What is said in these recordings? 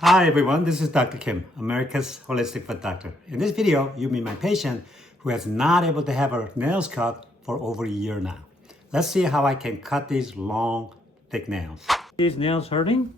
Hi everyone, this is Dr. Kim, America's Holistic Foot Doctor. In this video, you meet my patient who has not able to have her nails cut for over a year now. Let's see how I can cut these long, thick nails. These nails hurting?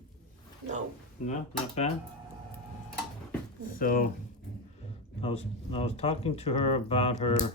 No. No, not bad. So, I was talking to her about her.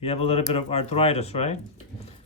You have a little bit of arthritis, right?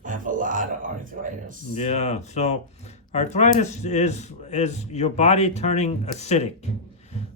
I have a lot of arthritis. Yeah. So, arthritis is your body turning acidic.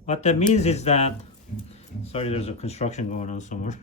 What that means is that. Sorry, there's a construction going on somewhere.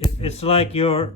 It's like your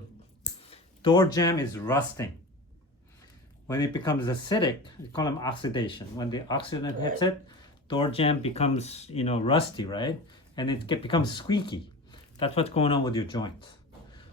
door jamb is rusting. When it becomes acidic, we call them oxidation. When the oxidant hits it, door jamb becomes, rusty, right? And it becomes squeaky. That's what's going on with your joints.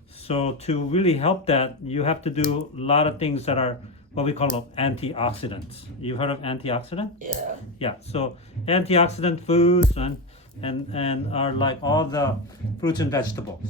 So to really help that, you have to do a lot of things that are what we call antioxidants. You heard of antioxidant? Yeah. Yeah. So antioxidant foods and are like all the fruits and vegetables.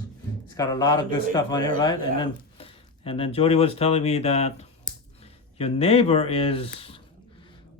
It's got a lot of good stuff on here, right? Yeah. And then Jody was telling me that your neighbor is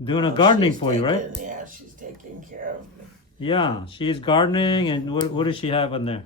doing a gardening for you, right? Yeah, she's taking care of me. Yeah, she's gardening, and what does she have on there?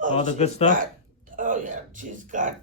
All the good stuff? She's got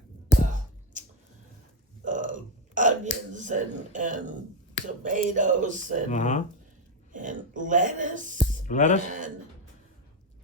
onions and tomatoes and lettuce. Lettuce?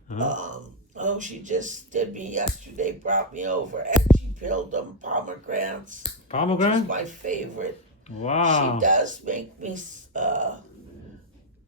And she just did me yesterday, brought me over, and she peeled them pomegranates. Pomegranate? Which is my favorite. Wow. She does make me,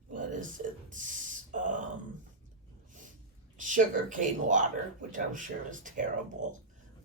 what is it? Sugar cane water, which I'm sure is terrible,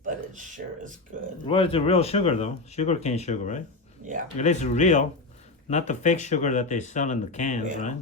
but it sure is good. Well, it's a real sugar though. Sugar cane sugar, right? Yeah. It is real, not the fake sugar that they sell in the cans, Yeah. right?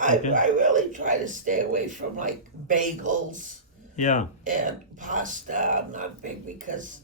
I Okay. really try to stay away from like bagels Yeah. and pasta. I'm not big because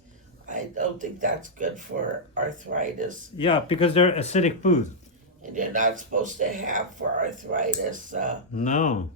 I don't think that's good for arthritis. Yeah, because they're acidic foods. And you're not supposed to have for arthritis, No.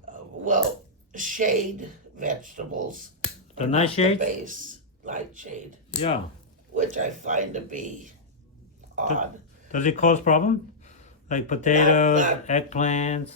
shade vegetables. The are not nightshade? base nightshade, Yeah. which I find to be odd. Does it cause problem? Like potatoes, Not- eggplants,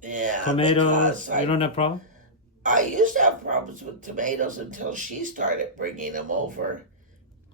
Yeah, tomatoes? because You don't have problem? I used to have problems with tomatoes until she started bringing them over,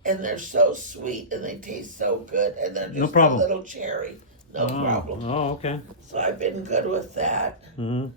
and they're so sweet and they taste so good, and they're just No problem. a little cherry, no problem. Oh, okay. So I've been good with that. Hmm.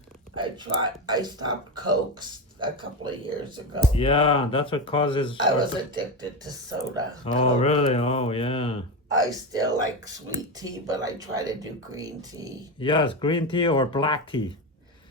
I stopped Cokes a couple of years ago. Yeah, that's what causes. I was addicted to soda. Oh, Coke. really? Oh, yeah. I still like sweet tea, but I try to do green tea. Yes, green tea or black tea.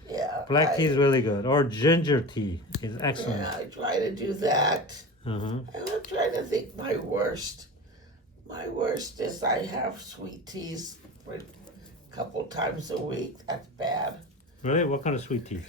Yeah. Black tea is really good. Or ginger tea is excellent. Yeah, I try to do that. Uh-huh. I'm trying to think my worst. My worst is I have sweet teas for a couple times a week. That's bad. Really? What kind of sweet tea?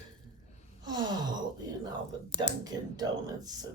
Oh, the Dunkin' Donuts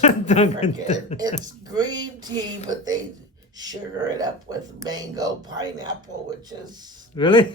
Dunkin' and frickin', it's green tea, but they sugar it up with mango pineapple, which is Really?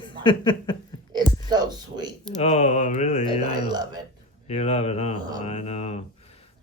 it's so sweet, Oh, really? and Yeah. I love it. You love it, huh? I know.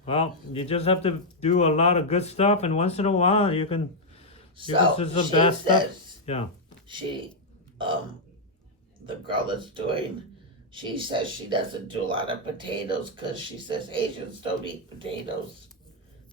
Well, you just have to do a lot of good stuff, and once in a while you can So do some she bad stuff. says Yeah. the girl that's doing. She says she doesn't do a lot of potatoes because she says Asians don't eat potatoes.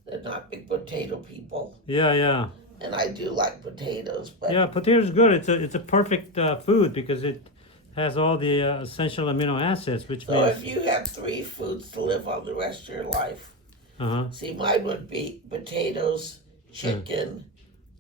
They're not big potato people. Yeah. And I do like potatoes, but Yeah, potatoes good. It's a perfect food because it has all the essential amino acids, which so means. if you have 3 foods to live on the rest of your life, Uh-huh. see, mine would be potatoes, chicken,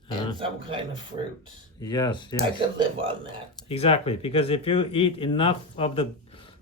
Uh-huh. and some kind of fruit. Yes. I could live on that. Exactly, because if you eat enough of the,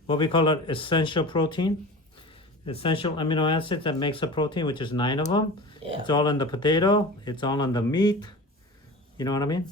what we call it, essential protein, essential amino acids that makes a protein, which is 9 of them. Yeah. It's all in the potato. It's all on the meat. You know what I mean?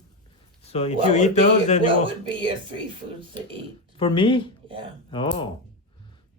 So if What you would eat be those, your- then what you will. would be your 3 foods to eat? For me, Yeah. oh,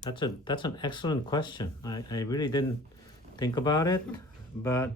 that's an excellent question. I really didn't think about it, but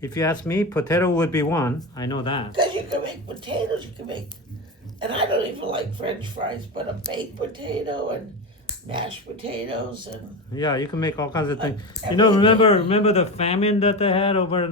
if you ask me, potato would be one. I know that. Because you can make potatoes, you can make, and I don't even like French fries, but a baked potato and mashed potatoes and Yeah, you can make all kinds of things. everything. Remember the famine that they had over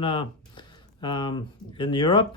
in Europe?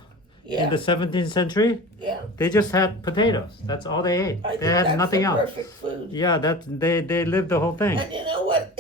in the 17th century, Yeah. they just had potatoes. That's all they ate. I think They had that's nothing the else. perfect food. Yeah, they lived the whole thing. And you know what?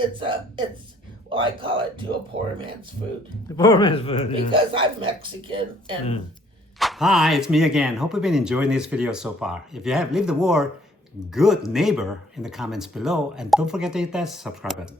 Well, I call it too a poor man's food The poor man's food. Yeah. because I'm Mexican and Hi, it's me again. Hope you've been enjoying this video so far. If you have, leave the word good neighbor in the comments below, and don't forget to hit that subscribe button.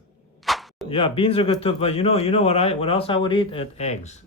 Yeah, beans are good too, but you know what else I would eat? Eggs. eggs.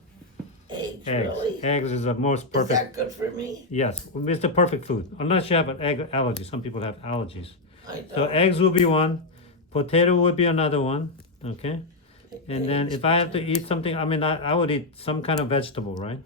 Eggs. Really? Eggs is the most Is perfect. that good for me? Yes, it's the perfect food. Unless you have an egg allergy. Some people have allergies. I So don't. eggs will be one. Potato would be another one. Okay. And then Eggs, if I have to eat something, I mean, I would eat some kind of vegetable, right?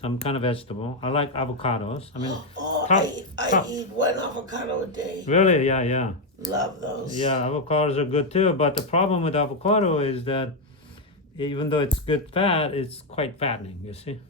Some kind of vegetable. I like avocados. I mean, Oh, top- I top. eat one avocado a day. Really? Yeah. Love those. Yeah, avocados are good too. But the problem with avocado is that even though it's good fat, it's quite fattening, you see?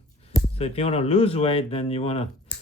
So if you want to lose weight, then you want to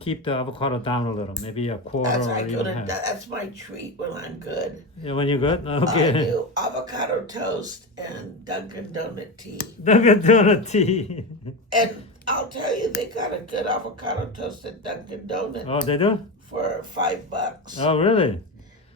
keep the avocado down a little, maybe a quarter That's or I go even to, half. that's my treat when I'm good. Yeah, when you're good? I Okay. do avocado toast and Dunkin' Donut tea. Dunkin' Donut tea. And I'll tell you, they got a good avocado toast at Dunkin' Donut Oh, they do? for $5. Oh, really?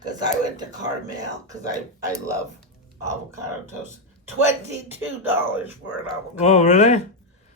Because I went to Carmel because I love avocado toast. $22 for an avocado. Oh, really?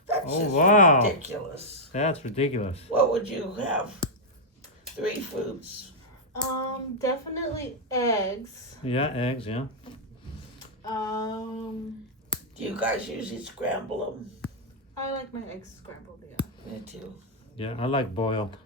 That's Oh, just wow. ridiculous. That's ridiculous. What would you have? 3 foods. Definitely eggs. Yeah, eggs, yeah. Do you guys usually scramble them? I like my eggs scrambled, yeah. Me too. Yeah, I like boiled.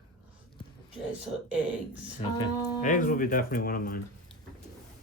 Okay, so eggs. Okay. Eggs will be definitely one of mine.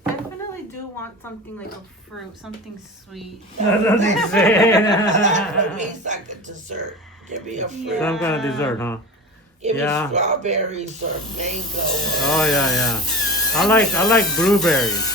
Definitely do want something like a fruit, something sweet. That doesn't say. That for me is like a dessert. Give me a fruit. Yeah. Some kind of dessert, huh? Give me Yeah. strawberries or mango. Or, Oh, yeah. I like blueberries.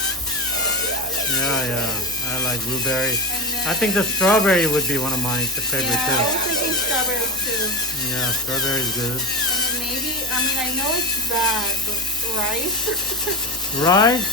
yeah, I like blueberries. And then I think the strawberry would be one of mine, the favorite I too. was thinking strawberry too. Yeah, strawberry is good. And then maybe, I mean, I know it's bad, but rice. Rice?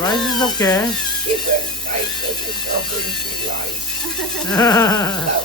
Rice is okay. She brings rice and the girl brings me rice.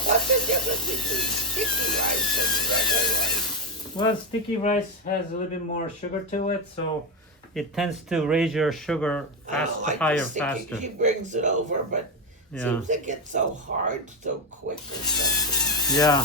What's the difference between sticky rice and regular rice? Well, sticky rice has a little bit more sugar to it, so it tends to raise your sugar I don't like higher, the sticky. faster. She brings it over, but Yeah, seems like it's so hard, so quick or something. yeah.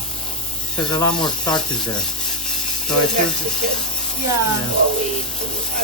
There's a lot more starches there. So You're it's just, Mexican. Yeah. Well, we eat food. I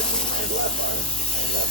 love ours.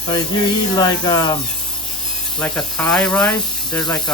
so if you eat like a Thai rice, they're like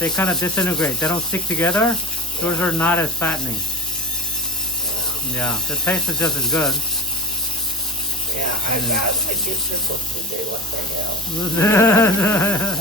they kind of disintegrate. They don't stick together. Those are not as fattening. Yeah, the taste is just as good. Yeah, I'm gonna get your book today. What the hell?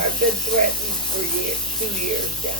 I've been threatening for 2 years now.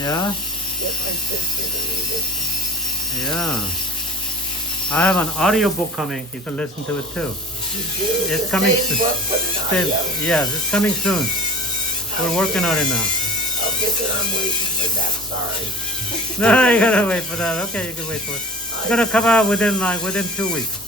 Yeah, Get my sister to read it. yeah. I have an audiobook coming. You can listen to it too. You do? It's The coming same soon. book but an audio. Yes, it's coming soon. We're working on it now. Okay, then I'm waiting for that. Sorry. No, you gotta wait for that. Okay, you can wait for it. It's gonna come out within 2 weeks.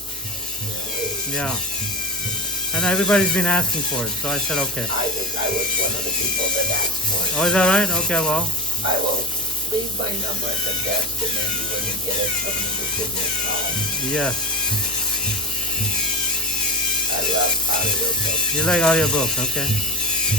Yeah. And everybody's been asking for it, so I said okay. I think I was one of the people that asked for it. Oh, is that right? Okay, well. I will leave my number at the desk, and then when you get it, somebody will give me a call. Yes. I love audiobooks. You like audiobooks, okay.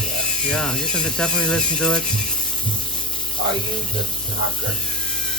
Yeah. Yeah, you can definitely listen to it. Are you the talker?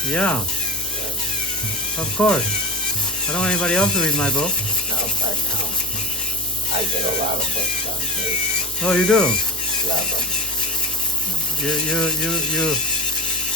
Yeah, Yes. of course. I don't want anybody else to read my book. No, I know. I get a lot of books on tape. Oh, you do? Love them.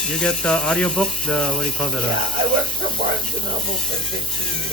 You get the audiobook, what do you call that? Yeah, I worked for Barnes & Noble for 15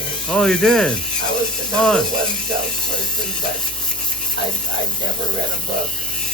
years. Oh, you did? I was the Oh. number 1 salesperson, but I'd never read a book.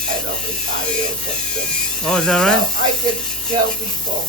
I'd only audiobooked them. Oh, is that right? So I could tell people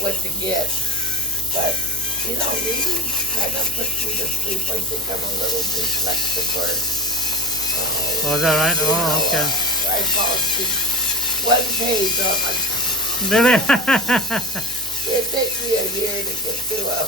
what to get, but reading kind of puts me to sleep. I think I'm a little dyslexic or, Oh, is that right? Oh, okay. I fall asleep. 1 page on my, Really? it takes me a year to get through a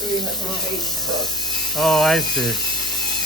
300-page book. Oh, I see.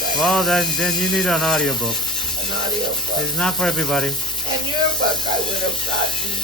But Well, then you need an audiobook. an audio book. It's not for everybody. And your book I would have gotten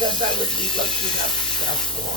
because I would be looking up stuff for.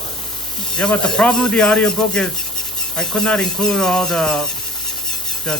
Yeah, but the problem with the audiobook is I could not include all the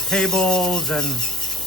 tables and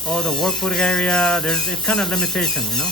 all the workbook area. It's kind of limitation, you know.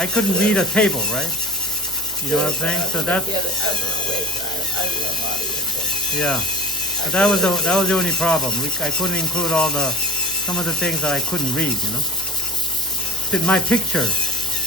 I couldn't read a table, right? You know what I'm saying? So that's I love audiobooks. yeah. So that was the only problem. I couldn't include all some of the things that I couldn't read, you know. My pictures,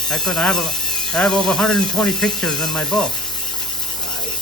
I have over 120 pictures in my book.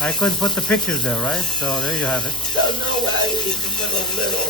I couldn't put the pictures there, right? So there you have it. So no way you can put a little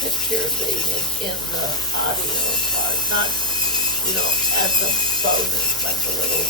picture thing in the audio part, not, as a bonus, like a little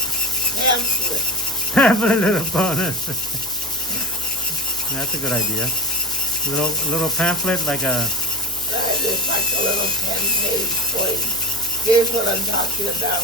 pamphlet. Have a little bonus. That's a good idea. Little pamphlet, like a. It's like a little 10-page point. Here's what I'm talking about.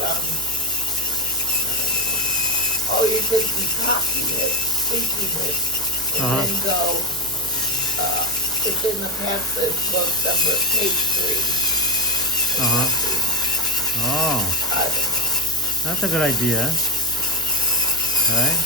You could be copying it, speaking it, and then go. It's in the pamphlet book number page 3. Oh, that's a good idea. Right?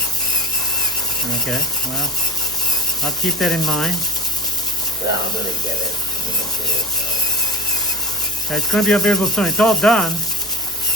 Okay. Well, I'll keep that in mind. Well, I'm gonna get it. It's going to be available soon. It's all done.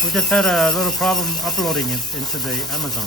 We just had a little problem uploading it into the Amazon.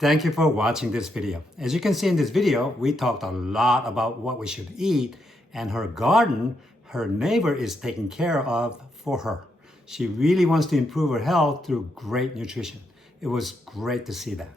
Thank you for watching this video. As you can see in this video, we talked a lot about what we should eat, and her garden, her neighbor is taking care of for her. She really wants to improve her health through great nutrition. It was great to see that.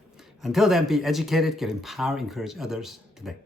Until then, be educated, get empowered, encourage others today.